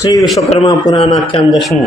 શ્રી વિશ્વકર્મા પુરાણ આખ્યાન 10મું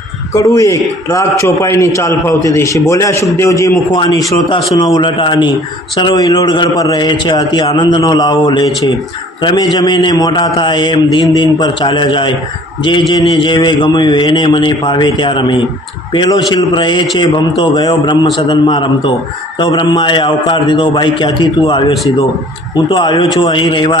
કડું 1 રાગ ચોપાઈની ચાલ ફાવતી દેશી બોલ્યા સુખદેવજી મુખવાની શ્રોતા સુનો ઉલટાની સર્વ ઇલોડગઢ પર રહે છે અતિ આનંદનો લાવો લે છે રમે જમીને મોટા થાય એમ દિન દિન પર ચાલ્યા જાય જેને જેવે ગમ્યું એને મને ફાવે ત્યાં રમે પેલો શિલ્પ રહે છે ભમતો ગયો બ્રહ્મ સદનમાં રમતો તો બ્રહ્માએ આવકાર દીધો ભાઈ ક્યાંથી તું આવ્યો સીધો હું તો આવ્યો છું અહીં રહેવા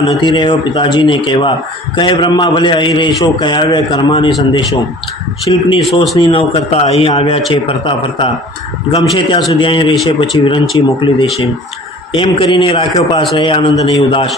નથી રહ્યો પિતાજીને કહેવા કહે બ્રહ્મા ભલે અહીં રહીશો કહેવાવે કર્માની સંદેશો શિલ્પની સોસની નવ કરતા અહીં આવ્યા છે ફરતા ફરતા ગમશે ત્યાં સુધી અહીં રહેશે પછી વિરંચી મોકલી દેશે એમ કરીને રાખ્યો પાસ રહે આનંદ નહીં ઉદાસ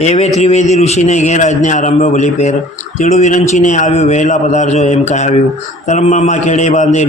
એવે ત્રિવેદી ઋષિને ઘેર આજને આરંભ્યો ભલી પેર તીડું વિરંચીને આવ્યું વહેલા પધારજો એમ કહાવ્યું તરમમાં કેળે બાંધે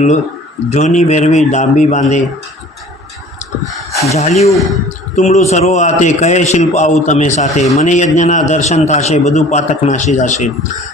જોની ભેરવી ડાબી બાંધે ઝાલ્યું તુમડું સરો હાથે કહે શિલ્પ આવું તમે સાથે મને યજ્ઞના દર્શન થશે બધું પાતક નાશી જશે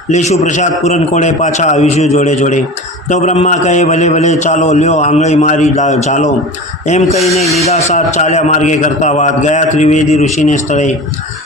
લેશું પ્રસાદ પૂરણ કોળે પાછા આવીશું જોડે જોડે તો બ્રહ્મા કહે ભલે ભલે ચાલો લ્યો આંગળી મારી ચાલો એમ કહીને લીધા સાથ ચાલ્યા માર્ગે કરતા વાત ગયા ત્રિવેદી ઋષિને સ્થળે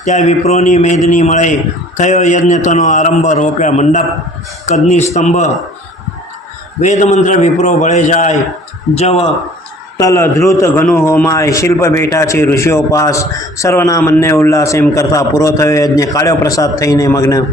ત્યાં વિપ્રોની મેદની મળે થયો યજ્ઞતનો આરંભ રોપ્યા મંડપ કદની સ્તંભ વેદ મંત્ર વિપ્રો ભળે જાય જવ તલ ધ્રુત ઘનુ હોમાય શિલ્પ બેઠા છે ઋષિઓ પાસ સર્વના મનને ઉલ્લાસ એમ કરતા પૂરો થયો યજ્ઞ કાળ્યો પ્રસાદ થઈને મગ્ન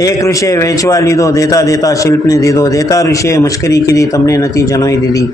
એક ઋષિએ વેચવા લીધો દેતા દેતા શિલ્પને દીધો દેતા ઋષિએ મશ્કરી કીધી તમને નથી જણાવી દીધી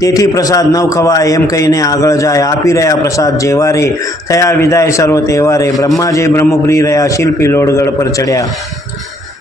તેથી પ્રસાદ નવ ખવાય એમ કહીને આગળ જાય આપી રહ્યા પ્રસાદ જેવારે થયા વિદાય સર્વ તહેવારે બ્રહ્માજી બ્રહ્મપુરી રહ્યા શિલ્પી લોડગઢ પર ચડ્યા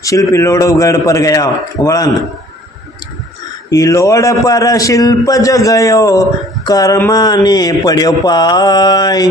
શિલ્પી લોડગઢ પર ગયા વળન ઇલોડ પર શિલ્પ જ ગયો કર્માને પડ્યો પાય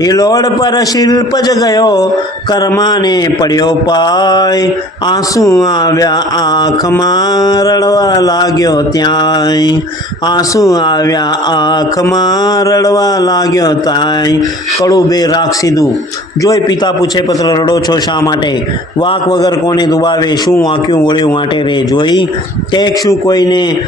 ઇલોડ પર શિલ્પ જ ગયો કર્માને પડ્યો પાય આંસુ આવ્યા આંખમાં રડવા લાગ્યો ત્યાંય આંસુ આવ્યા આંખમાં રડવા લાગ્યો ત્યાંય કડું 2 રાગ સીધું જોઈ પિતા પૂછે પત્ર રડો છો શા માટે વાક વગર કોને દુબાવે શું વાંક્યું વળ્યું માટે રે જોઈ ટેક શું કોઈને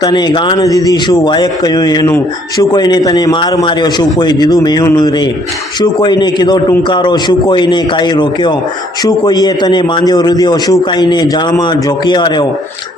તને ગાણ દીધી શું વાયક કહ્યું એનું શું કોઈને તને માર માર્યો શું કોઈ દીધું મેહુનું રે શું કોઈને કીધો ટૂંકારો શું કોઈને કાંઈ રોક્યો શું કોઈએ તને બાંધ્યો હૃદયો શું કાંઈને જાળમાં ઝોક્યા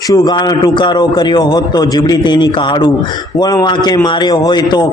શું ગાળ ટૂંકારો કર્યો હોત તો જીબડી તેની કહાડું વણ વાંકે માર્યો હોય તો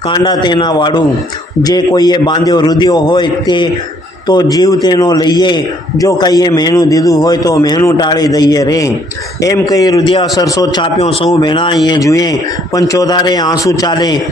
કાંડા તેના વાડું જે કોઈએ બાંધ્યો હૃદયો હોય તે તો જીવ તેનો લઈએ જો કહીએ મહેનું દીધું હોય તો મહેનું ટાળી દઈએ રે એમ કહી રુધિયા સરસો છાપ્યો સૌ ભેણા એ જોઈએ પણ ચોધારે આંસુ ચાલે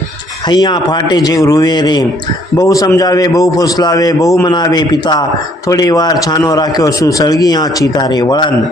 હૈયા ફાટે જેવ રૂવે રે બહુ સમજાવે બહુ ફોસલાવે બહુ મનાવે પિતા થોડી વાર છાનો રાખ્યો શું સળગી આ ચિતા રે વળન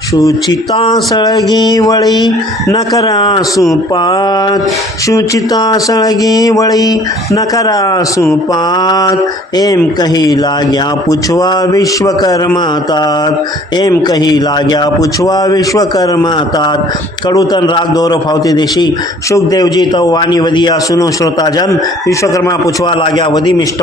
શું ચિતા સળગી વળી નકર આંસુ પાત શું ચિતા સળગી વળી નકર આંસુ પાત એમ કહી લાગ્યા પૂછવા વિશ્વકર્મા તાત એમ કહી લાગ્યા પૂછવા વિશ્વકર્મા તાત કડુતન રાગ દોરો ફાવતી દેશી સુખદેવજી તો વાની વધિયા સુનો શ્રોતાજન વિશ્વકર્મા પૂછવા લાગ્યા વધી મિષ્ટ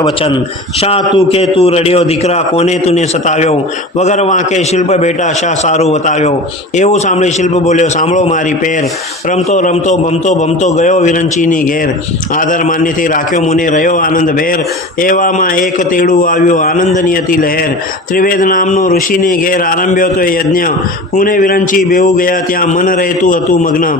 વચન શા તું કે તું રડ્યો દીકરા કોને તુને સતાવ્યો વગર વાંકે શિલ્પ બેટા શા સારું બતાવ્યો એવું સાંભળી શિલ્પ બોલ્યો સાંભળો મારી પેર રમતો રમતો ભમતો ભમતો ગયો વિરંચીની ઘેર આદર માન્યથી રાખ્યો મુને રહ્યો આનંદ ભેર એવામાં એક તેડું આવ્યું આનંદની હતી લહેર ત્રિવેદ નામનો ઋષિને ઘેર આરંભ્યો તો યજ્ઞ હુને વિરંચી બેઉ ગયા ત્યાં મન રહેતું હતું મગ્ન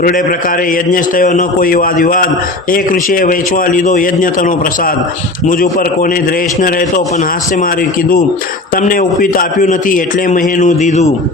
રૂઢે પ્રકારે યજ્ઞ થયો ન કોઈ વાદ વિવાદ એક ઋષિએ વેચવા લીધો યજ્ઞતનો પ્રસાદ મુજ ઉપર કોને દ્વેષ ન રહેતો પણ હાસ્ય મારી કીધું તમને ઉપીત આપ્યું નથી એટલે મહેનું દીધું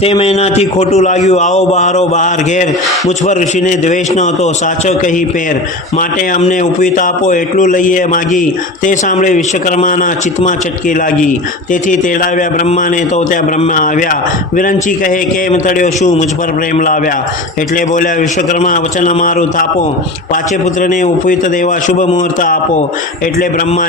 તે મહિનાથી ખોટું લાગ્યું આવો બહારો બહાર ઘેર મુझ પર ઋષિને દ્વેષ ન હતો સાચો કહી પેર માટે અમને ઉપવીત આપો એટલું લઈએ માગી તે સાંભળે વિશ્વકર્માના ચિત્તમાં ચટકી લાગી તેથી તેડાવ્યા બ્રહ્માને તો ત્યાં બ્રહ્મા આવ્યા વિરંચી કહે કેમ તળ્યો શું મુझ પર પ્રેમ લાવ્યા એટલે બોલ્યા વિશ્વકર્મા વચન અમારું થાપો પાછે પુત્રને ઉપવીત દેવા શુભ મુહૂર્ત આપો એટલે બ્રહ્મા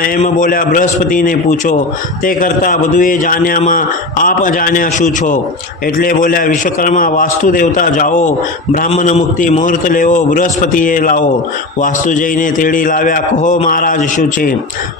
એમ બોલ્યા બૃહસ્પતિને પૂછો તે કરતાં બધું એ જાણ્યામાં આપ અજાણ્યા શું છો એટલે એટલે બોલ્યા, વિશ્વકર્મા વાસ્તુ દેવતા જાઓ, બ્રાહ્મણ મુક્તિ મુહૂર્ત લેવો, બૃહસ્પતિએ લાવો. વાસ્તુ જઈને તેડી લાવ્યા, કહો મહારાજ શું છે?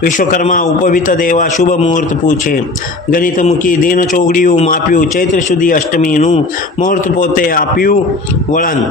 વિશ્વકર્મા ઉપવિત દેવા શુભ મુહૂર્ત પૂછે. ગણિત મૂકી દિન ચોગડિયું માપ્યું, ચૈત્ર સુધી અષ્ટમીનું મુહૂર્ત પોતે આપ્યું વળન.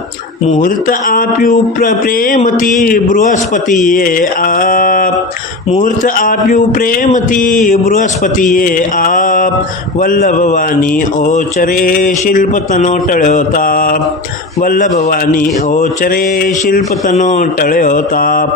મુહૂર્ત આપ્યું પ્રેમથી બૃહસ્પતિએ આપ, મુહૂર્ત આપ્યું પ્રેમથી બૃહસ્પતિએ આપ, વલ્લભવાની ઓચરે શિલ્પતનો ટળ્યો તાપ, વલ્લભવાની ઓચરે શિલ્પતનો ટળ્યો તાપ.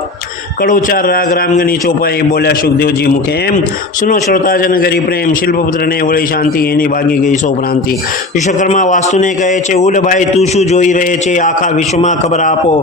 કડુચાર રાગ રામગની ચોપાઈ બોલ્યા સુખદેવજી મુખે એમ. સુનો શ્રોતાજન ગરી પ્રેમ, શિલ્પપુત્રને વળી શાંતિ, એની ભાગી ગઈ સૌ ભ્રાંતિ. વિશ્વકર્મા વાસ્તુને કહે છે, ઉડ ભાઈ તું શું જોઈ રહે છે? આખા વિશ્વમાં ખબર આપો,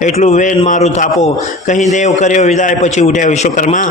એટલું વેન મારું થાપો. કહી દેવ કર્યો વિદાય, પછી ઉઠ્યા વિશ્વકર્મા.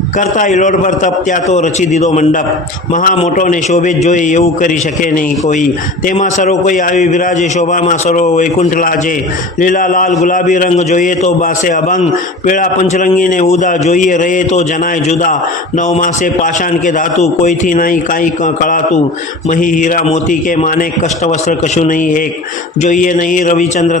કરતા ઇલોડ પર તપ, ત્યાં તો રચી દીધો મંડપ. મહા મોટો ને શોભિત જોઈ એવું કરી શકે નહીં કોઈ. તેમાં સરો કોઈ આવી વિરાજે, શોભામાં સરો વૈકુંઠ લાજે. લીલા લાલ ગુલાબી રંગ જોઈએ તો બાસે અભંગ, પીળા પંચરંગીને ઉદા જોઈએ રહે તો જનાય જુદા. નવ માસે પાષાણ કે ધાતુ, કોઈથી નહીં કાંઈ કળાતું. મહી હીરા મોતી કે માને કષ્ટ વસ્ત્ર કશું નહીં એક. જોઈએ નહીં રવિચંદ્ર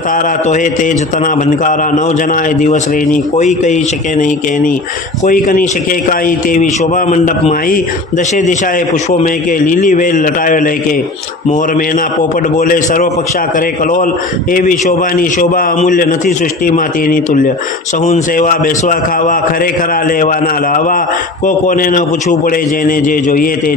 તારા, તો હે તેજ તના ભનકારા. નવ જનાય દિવસ રેની, કોઈ કહી શકે નહીં કેની, કોઈ કની શકે કાઈ. તેવી શોભા મંડપ માઈ, દશે દિશાએ પુષ્પો મેકે, લીલી વેલ લટાયો લેકે. મોર મેના પોપટ બોલે, સર્વ પક્ષા કરે કલોલ. એવી શોભાની શોભા અમૂલ્ય નથી સૃષ્ટિમાં તેની તુલ્ય. સહુન સેવા બેસવા ખાવા, ખરેખરા લેવાના લાવા. કોને ન પૂછવું પડે, જેને જે જોઈએ તે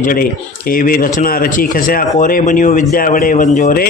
જડે. એવી રચના રચી ખસ્યા કોરે, બન્યું વિદ્યા વડે વંજોરે.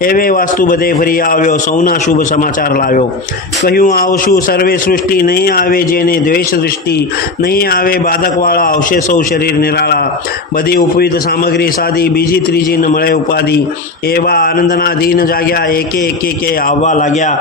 એવે વાસ્તુ બધે ફરી આવ્યો, સૌના શુભ સમાચાર લાવ્યો. કહ્યું આવશું સર્વે સૃષ્ટિ, નહીં આવે જેને દ્વેષ દૃષ્ટિ. નહીં આવે બાધકવાળા, આવશે સૌ શરીર નિરાળા. બધી ઉપવિધ સામગ્રી સાદી, બીજી ત્રીજી ન મળે ઉપાધિ. એવા આનંદના દીન જાગ્યા, એકે એકે આવવા લાગ્યા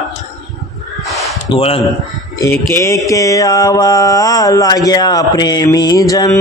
વળન. એકે એકે આવવા લાગ્યા પ્રેમી જન,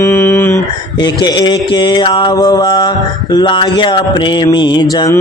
એકે એકે આવવા લાગ્યા પ્રેમી જન.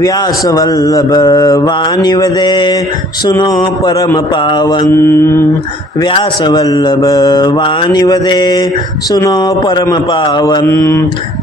વ્યાસ વલ્લભ વાણી વધે, સુનો પરમ પાવન. વ્યાસ વલ્લભ વાણી વધે, સુનો પરમ પાવન.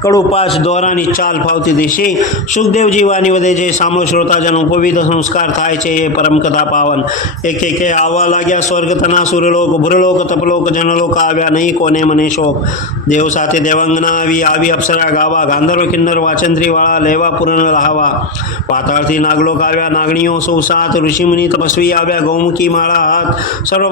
કડુ પાછ દોરાની ચાલ ફાવતી દિશી. સુખદેવજી વાણી વધે છે, સાંભળો શ્રોતાજન. ઉપવિધ સંસ્કાર થાય છે એ પરમ કથા પાવન. એક એકે આવવા લાગ્યા સ્વર્ગ તના સુરલોક, ભૂરલોક તપલોક જનલોક. આવ્યા નહીં કોને મને શોક. દેવ સાથે દેવાંગના આવી, આવી અપ્સરા ગાવા. ગાંધર્વ કિન્નર વાચંદ્રી વાળા, લેવા પૂર્ણ લહાવા. પાતાળથી નાગલોક આવ્યા, નાગણીઓ સૌ સાત. ઋષિમુનિ તપસ્વી આવ્યા, ગૌમુખી માળા હાથ. સર્વ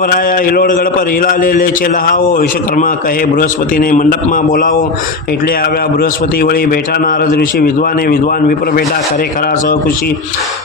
ભરાયા હિલોડગઢ પર, હિલાલે લે છે લહાવો. વિશ્વકર્મા કહે બૃહસ્પતિને મંડપમાં બોલાવો. એટલે આવ્યા બૃહસ્પતિ વળી બેઠા. નારદ ઋષિ વિદ્વાને વિદ્વાન વિપ્ર બેઠા, કરે ખરા સહખુશી.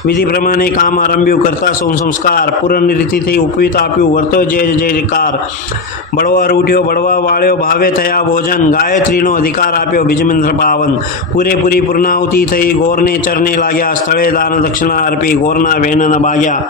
વિધિ પ્રમાણે કામ આરંભ્યું, કરતા સૌ સંસ્કાર. પૂર્ણ રીતિથી ઉપવિત આપ્યું, વર્તો જે જયકાર. બળવા ઉઠ્યો બળવા વાળ્યો, ભાવે થયા ભોજન. ગાયત્રીનો અધિકાર આપ્યો, બીજમંત્ર પાવન. પૂરેપૂરી પૂર્ણાહુતિ થઈ, ગોરને ચરને લાગ્યા. સ્થળે દાન દક્ષિણા અર્પી, ગોરના વેનન ભાગ્યા.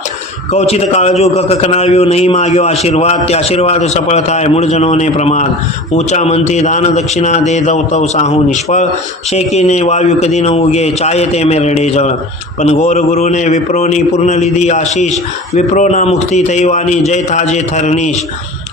કૌચિત કાળજુ કનાવ્યું, નહીં માગ્યો આશીર્વાદ. તે આશીર્વાદ સફળ થાય, મૂળજનોને પ્રમાદ. ઊંચા મનથી દાન દક્ષિણા દે, દવ તવ સાહુ નિષ્ફળ. શેકીને વાવ્યું કદી ન ઉગે, ચાય તે મેં રેડે જળ. પણ ગોર ગુરુને વિપ્રોની પૂર્ણ લીધી આશીષ. વિપ્રોના મુખથી થઈ વાની, જય થાજે થરનીશ,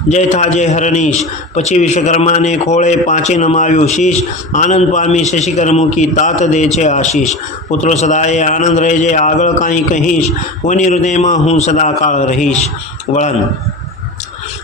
જય થાજે હરનીશ. પછી વિશ્વકર્માને ખોળે પાંચે નમાવ્યું શીશ. આનંદ પામી શશિકર મૂકી, તાત દે છે આશીષ. પુત્રો સદાએ આનંદ રહેજે, આગળ કાંઈ કહીશ. વની હૃદયમાં હું સદાકાળ રહીશ વળન.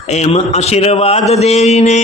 એમ આશીર્વાદ દઈને,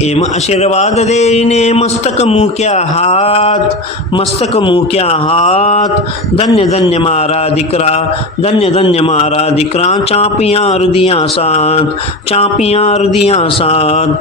એમ આશીર્વાદ દઈને મસ્તક મૂક્યા હાથ, મસ્તક મૂક્યા હાથ. ધન્ય ધન્ય મારા દીકરા, ધન્ય ધન્ય મારા દીકરા. ચાંપિયા હૃદયા સાથ, ચાંપિયા હૃદયા સાથ.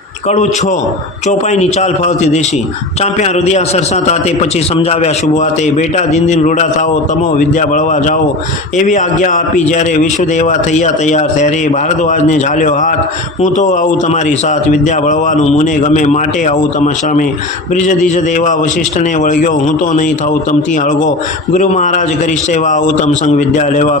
કડું છો ચોપાઈની ચાલ ફાવતી દેશી. ચાંપ્યા હૃદયા સરસા તાતે, પછી સમજાવ્યા શુભવાતે. બેટા દિન દિન રૂડા થાઓ, તમો વિદ્યા બળવા જાઓ. એવી આજ્ઞા આપી જ્યારે વિશ્વદેવા થયા તૈયાર. ત્યારે ભારદ્વાજને ઝાલ્યો હાથ, હું તો આવું તમારી સાથ. વિદ્યા બળવાનું મુને ગમે, માટે આવું તમ શ્રમે. બ્રિજદીજ દેવા વશિષ્ઠને વળગ્યો, હું તો નહીં થાઉં તમથી હળગો. ગુરુ મહારાજ કરીશ સેવા, આવું તમ સંગ વિદ્યા લેવા.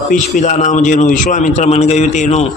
પીશ પિતા નામ જેનું, વિશ્વામિત્ર મન ગયું તેનું.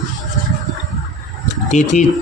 તેથી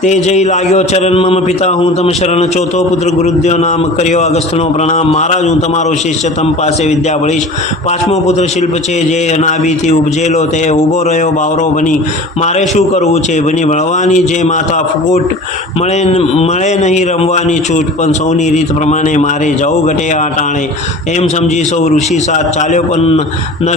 તે જઈ લાગ્યો ચરણ મમ પિતા હું તમ શરણ. ચોથો પુત્ર ગુરુદેવ નામ કર્યો અગસ્ત્યનો પ્રણામ. મહારાજ હું તમારો શિષ્ય તમ પાસે વિદ્યા ભળીશ. પાંચમો પુત્ર શિલ્પ છે જે નાભીથી ઉપજેલો તે ઊભો રહ્યો બાવરો બની. મારે શું કરવું છે બની ભણવાની જે માથા ફૂટ મળે નહીં રમવાની છૂટ. પણ સૌની રીત પ્રમાણે મારે જવું ઘટે આ ટાણે. એમ સમજી સૌ ઋષિ સાથ ચાલ્યો પણ ન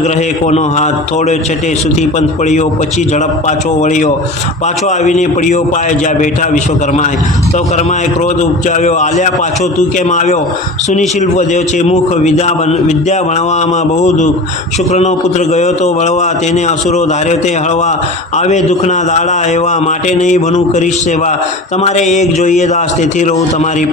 ગ્રહે કોનો હાથ. થોડો છઠે સુધી પંથ પડ્યો પછી ઝડપ પાછો વળ્યો. પાછો આવીને પડ્યો પાય જ્યાં બેઠા વિશ્વકર્માએ. તો કર્માએ ક્રોધ ઉપજાવ્યો આલ્યા પાછો તું કેમ આવ્યો. સુનિશિલ્પ વધ્યો છે મુખ વિદ્યા ભણવામાં બહુ દુઃખ. શુક્રનો પુત્ર ગયો તો વળવા તેને અસુરો ધાર્યો તે હળવા. આવે દુઃખના દાડા એવા માટે નહીં ભણું કરીશ સેવા. તમારે એક જોઈએ દાસ તેથી રહું તમારી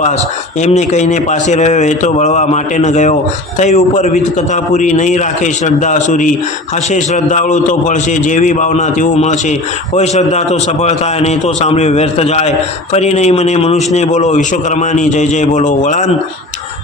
પાસ. એમને કહીને પાસે રહ્યો એ તો વળવા માટે ન ગયો. થઈ ઉપર વિધ કથા પૂરી નહીં રાખે શ્રદ્ધા અસુરી. હશે શ્રદ્ધાળુ તો ફળશે જેવી ભાવના તેવું મળશે. કોઈ શ્રદ્ધા તો સફળ થાય નહીં તો સાંભળ્યું વ્યર્થ જાય. ફરી નહીં મને મનુષ્યને બોલો વિશ્વકર્માની જય જય બોલો. વળાંક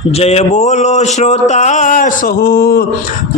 જય બોલો શ્રોતા સહુ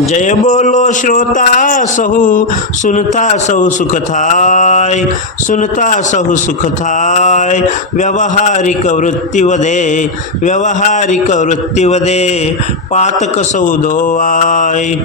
જય બોલો શ્રોતા સહુ. સુનતા સહુ સુખ થાય સુનતા સહુ સુખ થાય. વ્યવહારિક વૃત્તિ વધે વ્યવહારિક વૃત્તિ વધે. પાતક સૌ ધોવાય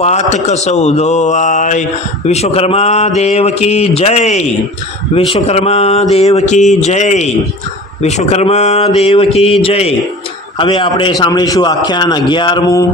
પાતક સૌ ધોવાય. વિશ્વકર્મા દેવ કી જય. વિશ્વકર્મા દેવ કી જય. વિશ્વકર્મા દેવ કી જય. હવે આપણે સાંભળીશું આખ્યાન 11મું.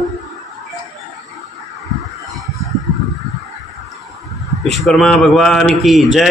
વિશ્વકર્મા ભગવાન કી જય.